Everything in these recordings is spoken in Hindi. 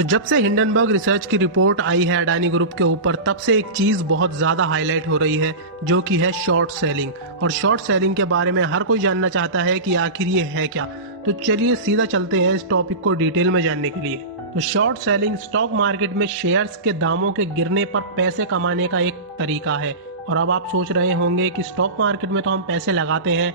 तो जब से हिंडनबर्ग रिसर्च की रिपोर्ट आई है अडानी ग्रुप के ऊपर, तब से एक चीज बहुत ज्यादा हाईलाइट हो रही है, जो कि है शॉर्ट सेलिंग। और शॉर्ट सेलिंग के बारे में हर कोई जानना चाहता है कि आखिर ये है क्या। तो चलिए सीधा चलते हैं इस टॉपिक को डिटेल में जानने के लिए। तो शॉर्ट सेलिंग स्टॉक मार्केट में शेयर्स के दामों के गिरने पर पैसे कमाने का एक तरीका है। और अब आप सोच रहे होंगे कि स्टॉक मार्केट में तो हम पैसे लगाते हैं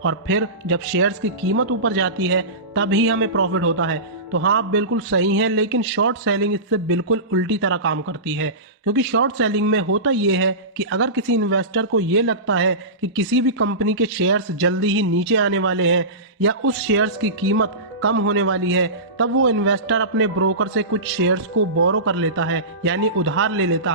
और फिर जब शेयर्स की कीमत ऊपर जाती है तभी हमें प्रॉफिट होता है। तो हाँ, आप बिल्कुल सही हैं, लेकिन शॉर्ट सेलिंग इससे बिल्कुल उल्टी तरह काम करती है। क्योंकि शॉर्ट सेलिंग में होता यह है कि अगर किसी इन्वेस्टर को ये लगता है कि किसी भी कंपनी के शेयर्स जल्दी ही नीचे आने वाले हैं या उस शेयर्स की कीमत कम होने वाली है, तब वो इन्वेस्टर अपने ब्रोकर से कुछ शेयर्स को बोरो कर लेता है, यानी उधार ले लेता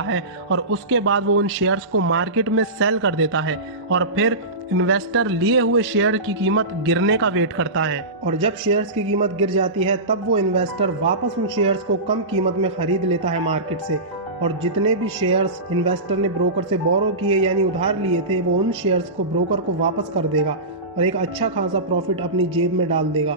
है, और उसके बाद वो उन शेयर्स को मार्केट में सेल कर देता है। और फिर इन्वेस्टर लिए हुए शेयर की कीमत गिरने का वेट करता है, और जब शेयर्स की कीमत गिर जाती है तब वो इन्वेस्टर वापस उन शेयर्स को कम कीमत में खरीद लेता है मार्केट से। और जितने भी शेयर्स इन्वेस्टर ने ब्रोकर से बोरो किए यानी उधार लिए थे, वो उन शेयर्स को ब्रोकर को वापस कर देगा और एक अच्छा खासा प्रॉफिट अपनी जेब में डाल देगा,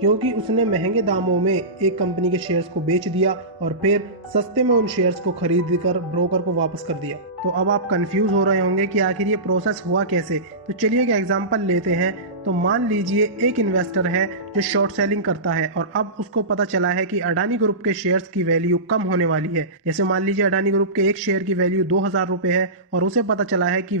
क्योंकि उसने महंगे दामों में एक कंपनी के शेयर्स को बेच दिया और फिर सस्ते में उन शेयर्स को खरीद कर ब्रोकर को वापस कर दिया। तो अब आप कंफ्यूज हो रहे होंगे कि आखिर ये प्रोसेस हुआ कैसे। तो चलिए एक एग्जांपल लेते हैं। तो मान लीजिए एक इन्वेस्टर है जो शॉर्ट सेलिंग करता है और अब उसको पता चला है कि अडानी ग्रुप के शेयर्स की वैल्यू कम होने वाली है। जैसे मान लीजिए अडानी ग्रुप के एक शेयर की वैल्यू 2000 रुपये है और उसे पता चला है कि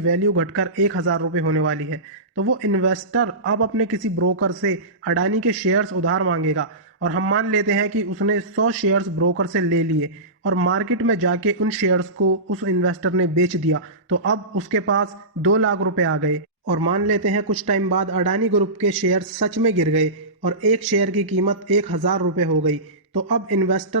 वैल्यू घटकर 1000 रुपये होने वाली है। तो वो इन्वेस्टर अब अपने किसी ब्रोकर से अडानी के शेयर्स उधार मांगेगा, और हम मान लेते हैं कि उसने 100 शेयर्स ब्रोकर से ले लिए और मार्केट में जाके उन शेयर्स को उस इन्वेस्टर ने बेच दिया। तो अब उसके पास 2 लाख रुपए आ गए। और मान लेते हैं कुछ टाइम बाद अडानी ग्रुप के शेयर सच में गिर गए और एक शेयर की कीमत 1000 रुपये हो गई। तो अब इन्वेस्टर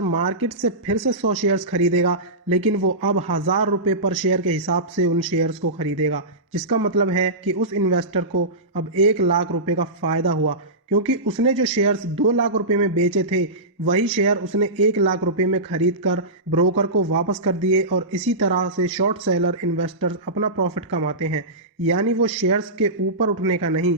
मार्केट से फिर से 100 शेयर्स खरीदेगा, लेकिन वो अब 1000 रुपये पर शेयर के हिसाब से उन शेयर्स को खरीदेगा, जिसका मतलब है कि उस इन्वेस्टर को अब 1 लाख रुपए का फायदा हुआ, क्योंकि उसने जो शेयर्स 2 लाख रुपए में बेचे थे वही शेयर उसने 1 लाख रुपए में खरीद कर ब्रोकर को वापस कर दिए। और इसी तरह से शॉर्ट सेलर इन्वेस्टर्स अपना प्रॉफिट कमाते हैं, यानी वो शेयर्स के ऊपर उठने का नहीं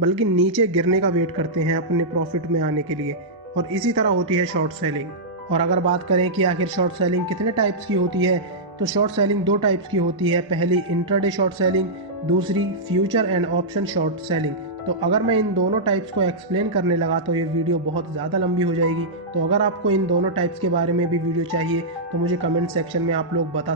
बल्कि नीचे गिरने का वेट करते हैं अपने प्रॉफिट में आने के लिए। और इसी तरह होती है शॉर्ट सेलिंग। और अगर बात करें कि आखिर शॉर्ट सेलिंग कितने टाइप्स की होती है, तो शॉर्ट सेलिंग 2 टाइप्स की होती है। पहली इंट्राडे शॉर्ट सेलिंग, दूसरी future and option short selling. तो अगर मैं इन दोनों टाइप्स को एक्सप्लेन करने लगा तो ये वीडियो बहुत ज़्यादा लंबी हो जाएगी। तो अगर आपको इन दोनों टाइप्स के बारे में भी वीडियो चाहिए तो मुझे कमेंट सेक्शन में आप लोग बता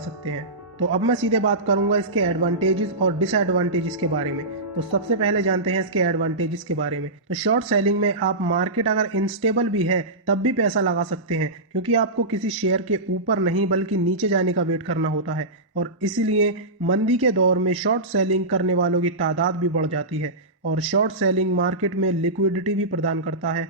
सकते हैं। तो अब मैं सीधे बात करूंगा इसके एडवांटेजेस और डिसएडवांटेजेस के बारे में। तो सबसे पहले जानते हैं इसके एडवांटेजेस के बारे में। तो शॉर्ट सेलिंग में आप मार्केट अगर इनस्टेबल भी है तब भी पैसा लगा सकते हैं, क्योंकि आपको किसी शेयर के ऊपर नहीं बल्कि नीचे जाने का वेट करना होता है। और इसलिए मंदी के दौर में शॉर्ट सेलिंग करने वालों की तादाद भी बढ़ जाती है। और शॉर्ट सेलिंग मार्केट में लिक्विडिटी भी प्रदान करता है,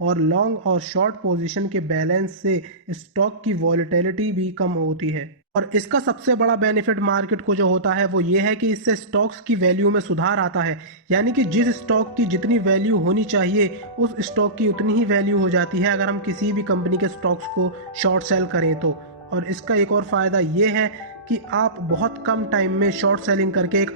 और लॉन्ग और शॉर्ट पोजीशन के बैलेंस से स्टॉक की वॉलेटिलिटी भी कम होती है। और इसका सबसे बड़ा बेनिफिट मार्केट को जो होता है वो ये है कि इससे स्टॉक्स की वैल्यू में सुधार आता है, यानी कि जिस स्टॉक की जितनी वैल्यू होनी चाहिए उस स्टॉक की उतनी ही वैल्यू हो जाती है अगर हम किसी भी कंपनी के स्टॉक्स को शॉर्ट सेल करें तो। और इसका एक और फायदा ये है कि आप बहुत कम टाइम में शॉर्ट सेलिंग करके एक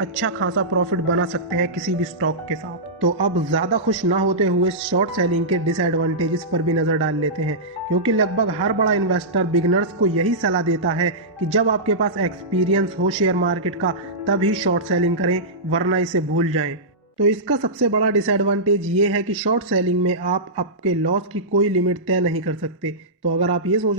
अच्छा खासा प्रॉफिट बना सकते हैं किसी भी स्टॉक के साथ। तो अब ज्यादा खुश ना होते हुए शॉर्ट सेलिंग के डिसएडवांटेजेस पर भी नजर डाल लेते हैं, क्योंकि लगभग हर बड़ा इन्वेस्टर बिगिनर्स को यही सलाह देता है कि जब आपके पास एक्सपीरियंस हो शेयर मार्केट का तभी शॉर्ट सेलिंग करें, वरना इसे भूल जाएं। तो इसका सबसे बड़ा डिसएडवांटेज ये है कि शॉर्ट सेलिंग में आप आपके लॉस की कोई लिमिट तय नहीं कर सकते। तो अगर आप ये सोच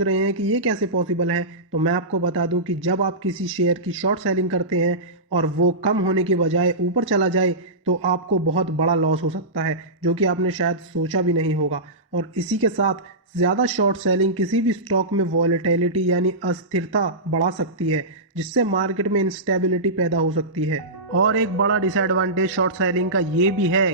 रहे हैं कि ये कैसे पॉसिबल है, तो मैं आपको बता दूं कि जब आप किसी शेयर की शॉर्ट सेलिंग करते हैं और वो कम होने की बजाय ऊपर चला जाए तो आपको बहुत बड़ा लॉस हो सकता है, जो कि आपने शायद सोचा भी नहीं होगा। और इसी के साथ ज़्यादा शॉर्ट सेलिंग किसी भी स्टॉक में वॉलेटिलिटी यानी अस्थिरता बढ़ा सकती है, जिससे मार्केट में इंस्टेबिलिटी पैदा हो सकती है। और एक बड़ा डिसएडवांटेज शॉर्ट सेलिंग का ये भी है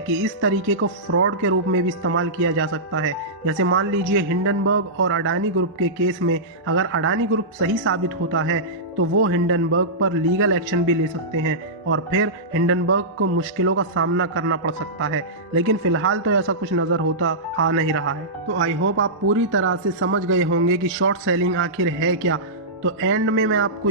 कि इस तरीके को फ्रॉड के रूप में भी इस्तेमाल किया जा सकता है। जैसे मान लीजिए हिंडनबर्ग और अडानी ग्रुप के केस में अगर अडानी ग्रुप सही साबित होता है तो वो हिंडनबर्ग पर लीगल एक्शन भी ले सकते हैं और फिर हिंडनबर्ग को मुश्किलों का सामना करना पड़ सकता है। लेकिन फिलहाल तो ऐसा कुछ नजर होता आ नहीं रहा है। तो आई होप आप पूरी तरह से समझ गए होंगे कि शॉर्ट सेलिंग आखिर है क्या। तो एंड में मैं आपको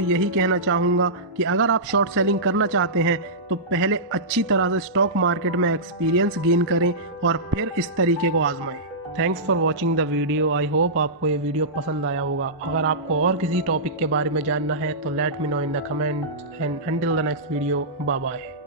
यही कहना चाहूँगा कि अगर आप शॉर्ट सेलिंग करना चाहते हैं तो पहले अच्छी तरह से स्टॉक मार्केट में एक्सपीरियंस गेन करें और फिर इस तरीके को आजमाएं। Thanks for watching the video. I hope आपको ये वीडियो पसंद आया होगा। अगर आपको और किसी टॉपिक के बारे में जानना है तो let me know in the comment and until the next video, bye bye.